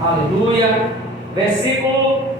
Aleluia. Versículo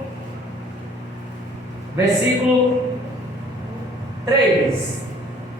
3.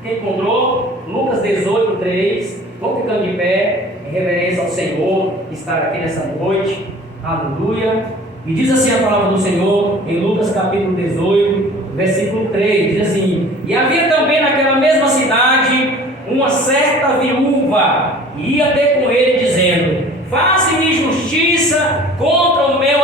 Quem encontrou? Lucas 18, 3. Vamos ficando de pé, em reverência ao Senhor, que está aqui nessa noite. Aleluia. E diz assim a palavra do Senhor, em Lucas capítulo 18, versículo 3. Diz assim: E havia também naquela mesma cidade uma certa viúva, e ia ter com ele, dizendo: Faze-me justiça contra o meu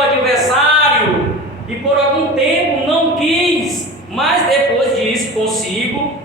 adversário. E por algum tempo não quis, mas depois disse consigo: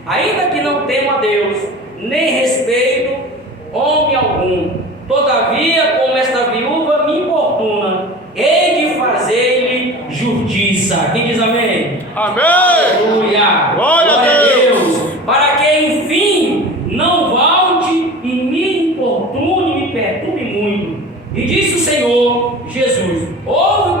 ainda que não temo a Deus, nem respeito homem algum, todavia, como esta viúva me importuna, hei de fazer-lhe justiça. Quem diz amém? Amém! Aleluia! Glória a Deus! Para que enfim não volte e me importune e me perturbe muito. E disse o Senhor Jesus: ouve o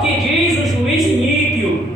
que diz o juiz iníquo.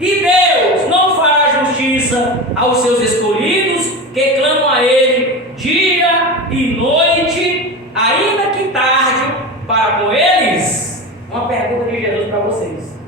E Deus não fará justiça aos seus escolhidos, que clamam a Ele dia e noite, ainda que tarde, para com eles? Uma pergunta de Jesus para vocês.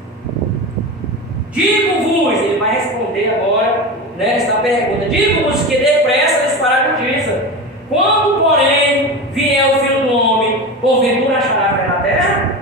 Digo-vos, ele vai responder agora nesta pergunta: digo-vos que depressa lhes fará justiça. Quando, porém, vier o Filho do Homem, porventura achará fé na terra?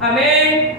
Amém?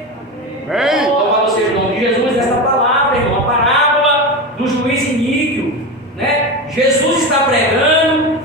Amém. Louvado seja o nome de Jesus. Esta palavra, irmão, a parábola do juiz iníquo, né? Jesus está pregando,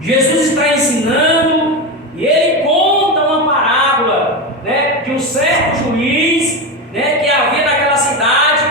Jesus está ensinando, e ele conta uma parábola, né, de um certo juiz, né, que havia naquela cidade,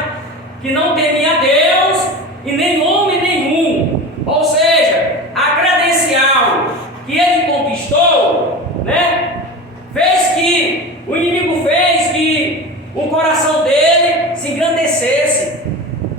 que não temia Deus e nem homem nenhum. Ou seja, a credencial que ele conquistou, né, fez que o inimigo fez que o coração dele se engrandecesse.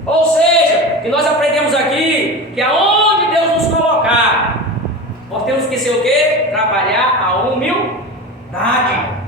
Ou seja, que nós aprendemos aqui que aonde Deus nos colocar, nós temos que ser o quê? Trabalhar a humildade.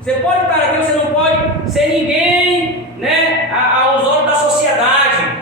Você pode estar aqui, você não pode ser ninguém, né, aos olhos da sociedade,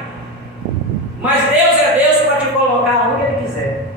mas Deus é Deus para te colocar onde Ele quiser.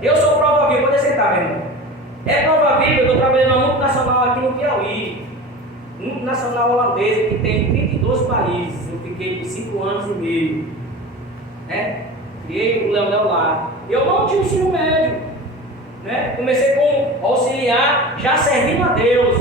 Eu sou prova viva, pode aceitar, meu irmão. É prova viva. Eu estou trabalhando na multinacional aqui no Piauí, multinacional holandesa, que tem 32 países. Eu fiquei 5 anos e meio, né? Criei o Leonel lá. Eu não tinha ensino médio, né? Comecei como auxiliar, já servindo a Deus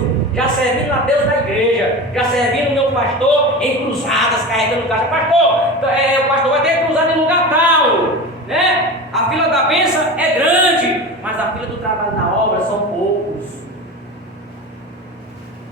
da igreja, já servindo o meu pastor em cruzadas, carregando caixa. Pastor, o pastor vai ter cruzada em lugar tal, né? A fila da bênção é grande, mas a fila do trabalho na obra são poucos.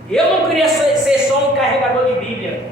E eu não queria ser só um carregador de Bíblia.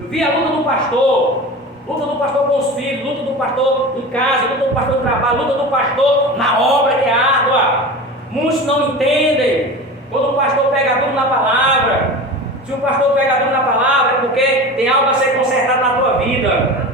Eu vi a luta do pastor com os filhos, luta do pastor em casa, luta do pastor no trabalho, luta do pastor na obra que é árdua. Muitos não entendem. Quando o pastor pega tudo na palavra, se o pastor pega tudo na palavra, é porque tem algo a ser consertado na tua vida.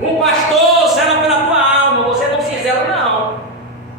Um pastor zela pela tua alma, você não se zela, não.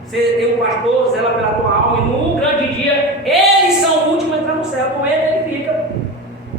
Você tem um pastor, zela pela tua alma, e no grande dia, eles são o último a entrar no céu. Com ele fica.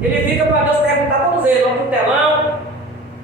Ele fica para Deus perguntar todos eles, ó, no telão,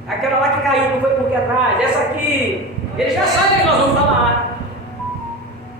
aquela lá que caiu, não foi por que atrás, essa aqui, eles já sabem o que nós vamos falar.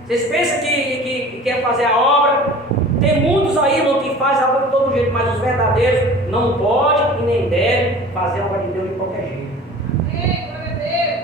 Vocês pensam que quer fazer a obra? Tem muitos aí, irmão, que fazem a obra de todo jeito, mas os verdadeiros não podem e nem devem fazer a obra de Deus de qualquer jeito.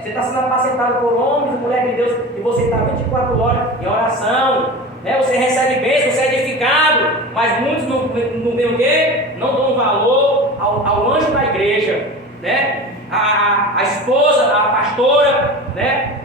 Você está sendo apacentado por homens e mulheres de Deus, e você está 24 horas em oração, né? Você recebe bênção, você é edificado, mas muitos não veem o quê? Não dão valor ao anjo da igreja, né? A esposa, a pastora, né,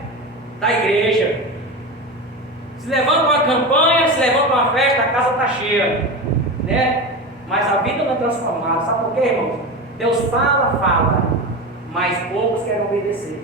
da igreja. Se levanta uma campanha, se levanta uma festa, a casa está cheia, né? Mas a vida não é transformada. Sabe por quê, irmãos? Deus fala, mas poucos querem obedecer.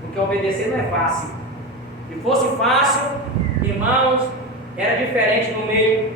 Porque obedecer não é fácil. Se fosse fácil, irmãos, era diferente no meio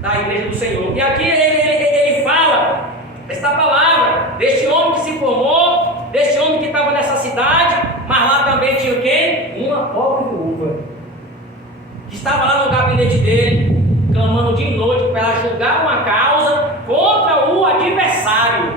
da igreja do Senhor. E aqui ele fala esta palavra deste homem que se formou, deste homem que estava nessa cidade, mas lá também tinha quem? Uma pobre viúva, que estava lá no gabinete dele, clamando dia e noite para ela julgar uma causa contra o adversário.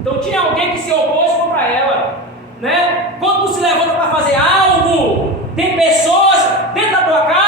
Então tinha alguém que se opôs contra ela, né? Quando tu se levanta para fazer algo, tem pessoas dentro da tua casa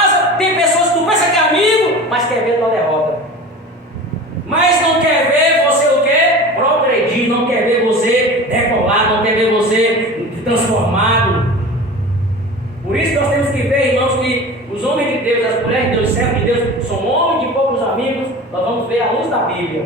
Por isso nós temos que ver, irmãos, que os homens de Deus, as mulheres de Deus, os servos de Deus, são homens de poucos amigos. Nós vamos ver a luz da Bíblia.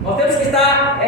Nós temos que estar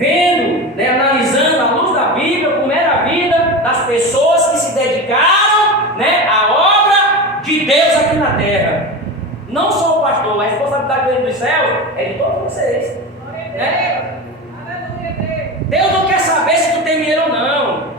vendo, né, analisando a luz da Bíblia, como era a vida das pessoas que se dedicaram, né, à obra de Deus aqui na terra. Não só o pastor, a responsabilidade dele dos céus é de todos vocês. Né? Deus não quer saber se tu tem dinheiro ou não.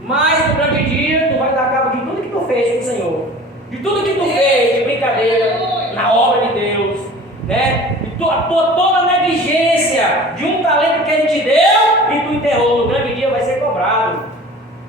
Mas no grande dia tu vai dar cabo de tudo que tu fez com o Senhor. De tudo que tu fez de brincadeira na obra de Deus. Né? E toda a negligência de um talento que Ele te deu e tu enterrou. No grande dia vai ser cobrado.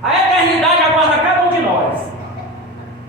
A eternidade aguarda cada um de nós.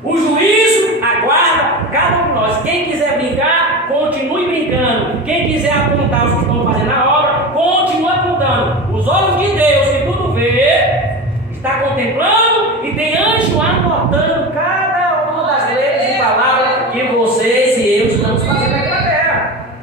O juízo aguarda cada um de nós. Quem quiser brincar, continue brincando. Quem quiser apontar os que estão fazendo a obra, continue apontando. Os olhos de Deus, que tudo vê, está contemplando e tem anjo anotando cada uma das letras e palavras que vocês e eu estamos fazendo aqui na terra.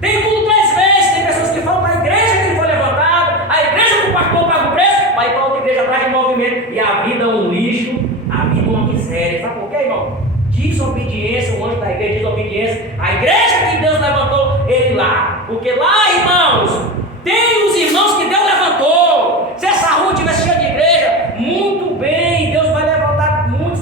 Tem tudo 3 vezes. Tem pessoas que falam para a igreja que ele foi levantado, a igreja que o pastor paga o preço, vai para outra igreja atrás de movimento. E a vida é um lixo. A vida é uma miséria. Sabe por quê, irmão? Desobediência, o anjo da igreja, desobediência. A igreja que Deus levantou ele lá. Porque lá, irmãos, tem os irmãos que Deus levantou. Se essa rua tivesse cheia de igreja, muito bem, Deus vai levantar muitos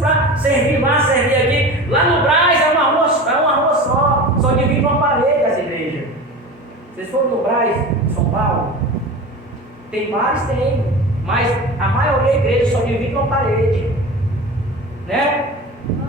para servir lá, servir aqui. Lá no Brás é uma rua só divide uma parede essa igreja. Vocês foram no Brás, São Paulo? Tem vários, tem, mas a maioria da igreja só divide uma parede. Né?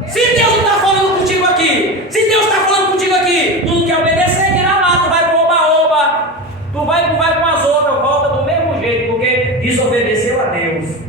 Se Deus não está falando contigo aqui, se Deus está falando contigo aqui, tu não quer obedecer, dirá lá, tu vai para o oba-oba, tu vai com as outras, volta do mesmo jeito, porque desobedeceu a Deus.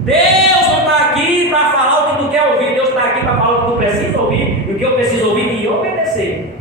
Deus não está aqui para falar o que tu quer ouvir, Deus está aqui para falar o que tu precisa ouvir, e o que eu preciso ouvir e obedecer.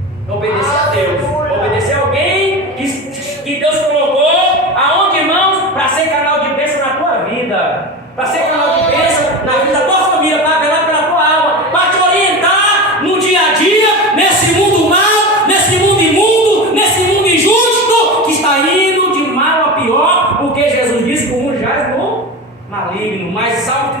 Obedecer a Deus, obedecer a alguém que Deus colocou, aonde, irmãos, para ser canal de bênção na tua vida. Para ser canal de bênção na vida da tua família, para velar pela tua alma, para te orientar no dia a dia, nesse mundo mau, nesse mundo imundo, nesse mundo injusto, que está indo de mal a pior, porque Jesus disse que o mundo jaz no maligno. Mas Salmo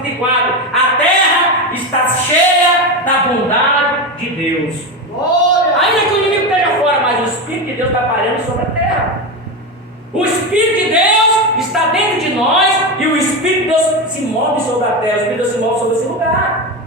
34, a terra está cheia da bondade de Deus. Ainda que o inimigo esteja fora, mas o Espírito de Deus está pairando sobre a terra. O Espírito de Deus está dentro de nós e o Espírito de Deus se move sobre a terra, o Espírito de Deus se move sobre esse lugar.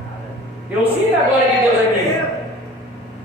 Eu sinto a glória de Deus aqui.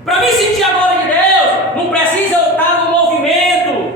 Para mim sentir a glória de Deus, não precisa eu estar no movimento.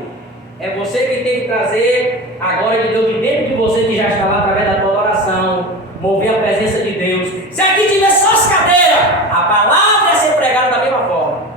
É você que tem que trazer a glória de Deus de dentro de você, que já está lá através da tua oração, mover a presença de Deus. Se aqui tiver só as cadeiras, a palavra é ser pregada da mesma forma.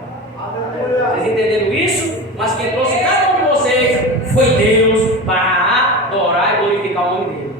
Vocês entenderam isso? Mas quem trouxe cada um de vocês foi Deus para adorar e glorificar o nome dele.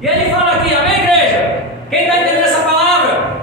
E ele fala aqui, amém, igreja? Quem está entendendo essa palavra?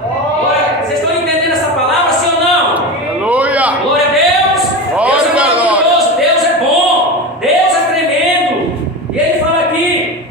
Glória, vocês estão entendendo essa palavra, sim ou não? Aleluia! Glória a Deus! Deus é maravilhoso, Deus é bom, Deus é tremendo. E ele fala aqui,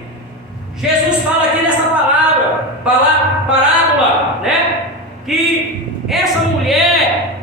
Jesus fala aqui nessa parábola, né? Que essa mulher,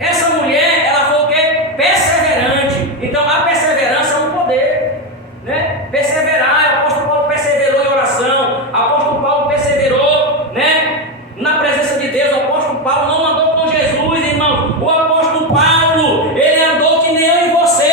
ela foi o quê? Perseverante. Então a perseverança é um poder, né? Perseverar, o apóstolo Paulo perseverou em oração, o apóstolo Paulo perseverou, né? Na presença de Deus. O apóstolo Paulo não andou com Jesus, irmão. O apóstolo Paulo, ele andou que nem eu e você.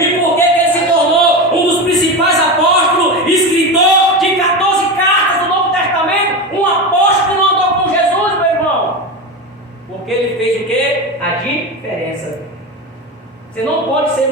E por que ele se tornou um dos principais apóstolos, escritor de 14 cartas do Novo Testamento? Um apóstolo que não andou com Jesus, meu irmão. Porque ele fez o quê? A diferença. Você não pode ser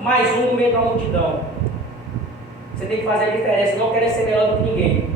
mais um no meio da multidão. Você tem que fazer a diferença, não querer ser melhor do que ninguém.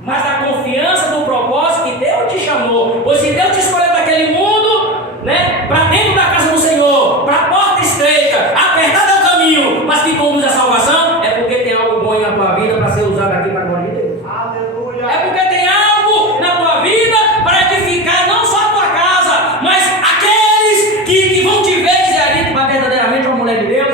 Mas a confiança do propósito que Deus te chamou. Pois se Deus te escolheu daquele mundo, né, para dentro da casa do Senhor, para a porta estreita, apertada é o caminho, mas que conduz à salvação, é porque tem algo bom na tua vida para ser usado aqui para a glória de Deus. Aleluia. É porque tem algo na tua vida para edificar não só a tua casa, mas aqueles que vão te ver dizer ali que vai verdadeiramente uma mulher de Deus,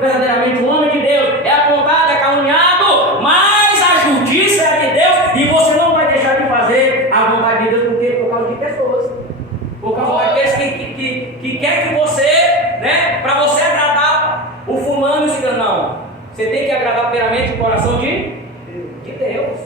verdadeiramente um homem de Deus, é apontado, é caluniado, mas a justiça é de Deus e você não vai deixar de fazer a vontade de Deus, porque por causa de pessoas, por causa e agradar plenamente o coração de Deus.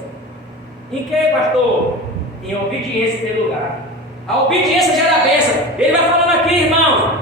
Em que, pastor? Em obediência em primeiro lugar. A obediência gera bênção. Ele vai falando aqui, irmãos,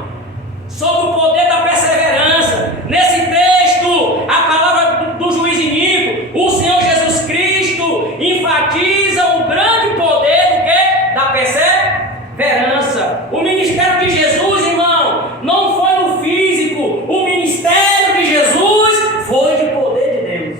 sobre o poder da perseverança. Nesse texto, a palavra do juiz iníquo, o Senhor Jesus Cristo enfatiza o grande poder do que? Da perseverança. O ministério de Jesus, irmão, não foi no físico. O ministério de Jesus foi de poder de Deus.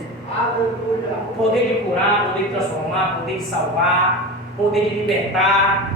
Poder de curar, poder de transformar, poder de salvar, poder de libertar.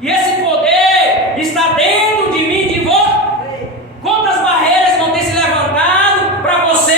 E esse poder está dentro de mim e de você. Quantas barreiras não têm se levantado para você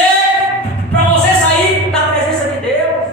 sair da presença de Deus?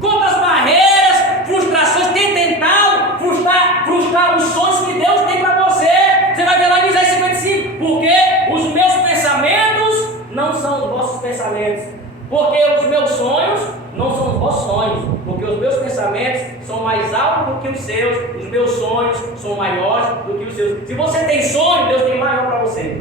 Quantas barreiras, frustrações têm tentado frustrar os sonhos que Deus tem para você? Você vai ver lá em Isaías 55, porque os meus pensamentos não são os vossos pensamentos, porque os meus sonhos não são os vossos sonhos, porque os meus pensamentos são mais altos do que os seus, os meus sonhos são maiores do que os seus. Se você tem sonho, Deus tem maior para você.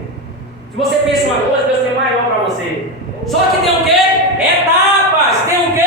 Se você pensa uma coisa, Deus tem maior para você. Só que tem o quê? Etapas, tem o quê?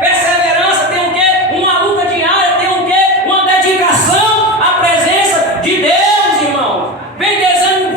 Perseverança, tem o quê? Uma luta diária, tem o quê? Uma dedicação à presença de Deus, irmãos. Vem desânimo,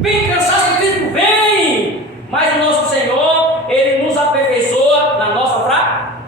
vem cansaço físico, vem. Mas o nosso Senhor, Ele nos aperfeiçoa na nossa fraca.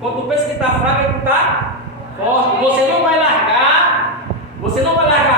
Quando tu pensa que está fraco, Ele está forte. Você não vai largar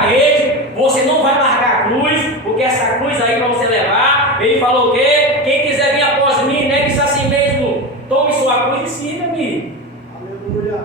a rede, você não vai largar a cruz, porque essa cruz aí para você levar, Ele falou o quê? Quem quiser vir após mim, negue-se a si mesmo, tome sua cruz e siga-me.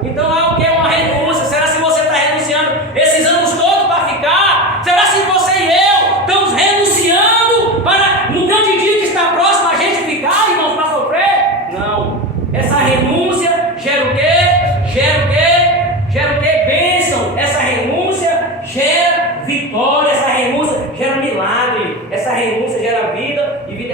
Então há o que? Uma renúncia. Será se você está renunciando esses anos todos para ficar? Será se você e eu estamos renunciando para no grande dia que está próximo a gente ficar, irmãos, para sofrer? Não. Essa renúncia gera o quê? Gera o quê? Bênção. Essa renúncia gera vitória. Essa renúncia gera milagre. Essa renúncia gera vida e vida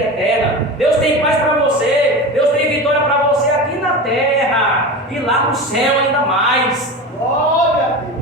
eterna. Deus tem paz para você. Deus tem vitória para você aqui na terra e lá no céu ainda mais.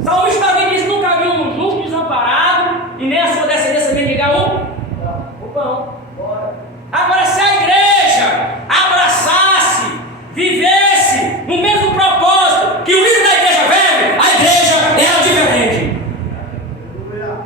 Salmista Davi diz: nunca viu um justo desamparado e nem a sua descendência mendigar o pão. Agora, se a igreja abraçasse, vivesse no mesmo propósito que o líder da igreja vive, a igreja era diferente.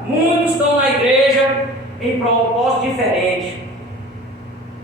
Muitos estão na igreja em propósito diferente.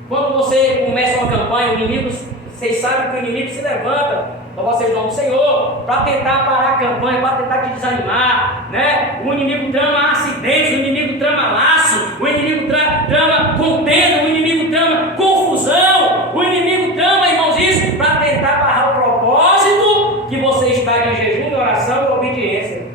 Quando você começa uma campanha, o inimigo, vocês sabem que o inimigo se levanta para vocês vão do Senhor, para tentar parar a campanha, para tentar te desanimar, né? O inimigo trama acidentes, o inimigo trama laço, o inimigo trama contenda, o inimigo trama confusão, o inimigo trama, irmãos, isso para tentar barrar o propósito que você está de jejum, de oração e obediência.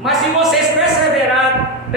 Mas se vocês perseverar,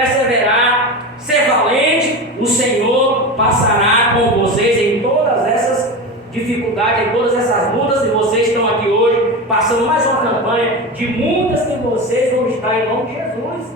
ser valente, o Senhor passará com vocês em todas essas dificuldades, em todas essas lutas, e vocês estão aqui hoje passando mais uma campanha de muitas que vocês vão estar em nome de Jesus.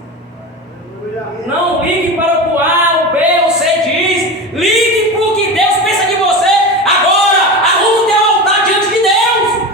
Não ligue para o que A, o B ou C diz, ligue para o que Deus pensa de você. Agora, arrume o teu altar diante de Deus.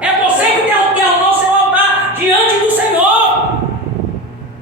É você que tem que arrumar o seu altar diante do Senhor.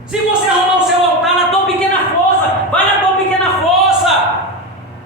Se você arrumar o seu altar na tua pequena força, vai na tua pequena força.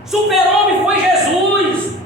Super-homem foi Jesus.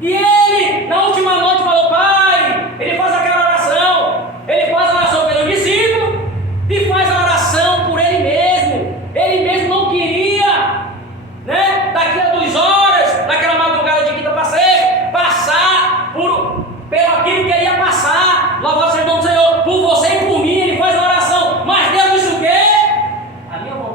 E ele, na última noite, falou: Pai, ele faz aquela oração, ele faz a oração pelo discípulo e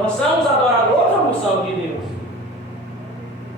Nós somos adoradores ou não somos de Deus?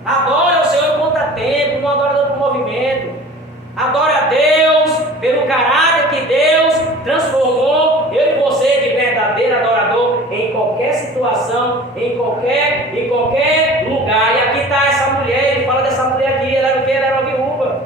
Adora o Senhor por contratempo, não adora por movimento. Adora a Deus pelo caráter que Deus transformou eu e você de verdadeiro adorador em qualquer situação, em qualquer lugar. E aqui está essa mulher, ele fala dessa mulher aqui, ela era o que? Ela era uma viúva,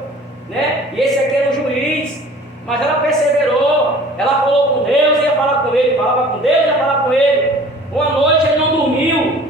né? E esse aqui era um juiz, mas ela perseverou, ela falou com Deus, ia falar com ele, falava com Deus, ia falar com ele. Uma noite ele não dormiu,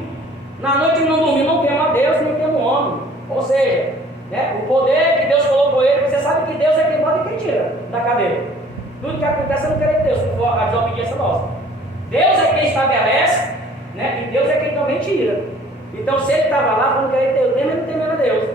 na noite ele não dormiu, não tema a Deus, nem tema o homem. Ou seja, né, o poder que Deus colocou ele, você sabe que Deus é quem bota e quem tira da cadeira. Tudo que acontece é não querer Deus, se for a desobediência nossa. Deus é quem estabelece, né, e Deus é quem também tira. Então se ele estava lá, foi não querer Deus, nem mesmo temendo a Deus.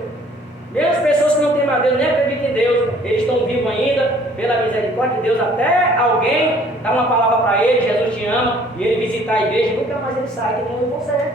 Mesmo as pessoas que não temem a Deus, nem acreditam em Deus, eles estão vivos ainda, pela misericórdia de Deus, até alguém dar uma palavra para ele, Jesus te ama, e ele visitar a igreja, nunca mais ele sai, que nem eu e você.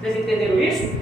Vocês entenderam isso?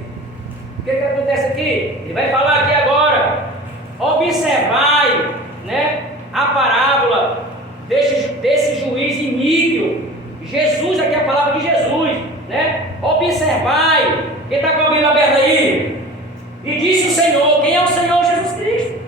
O que acontece aqui? Ele vai falar aqui agora. Observai, né, a parábola desse juiz iníquo. Jesus, aqui é a palavra de Jesus, né? Observai. Quem está com a Bíblia aberta aí? E disse o Senhor. Quem é o Senhor? Jesus Cristo.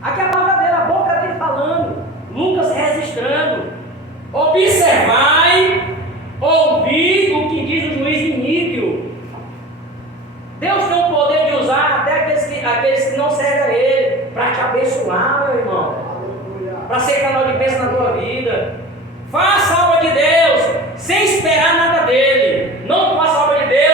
Aqui é a palavra dele, a boca dele falando. Lucas registrando. Observai, ouvi o que diz o juiz iníquo. Deus tem o poder de usar até aqueles que não servem a Ele, para te abençoar, meu irmão, para ser canal de bênção na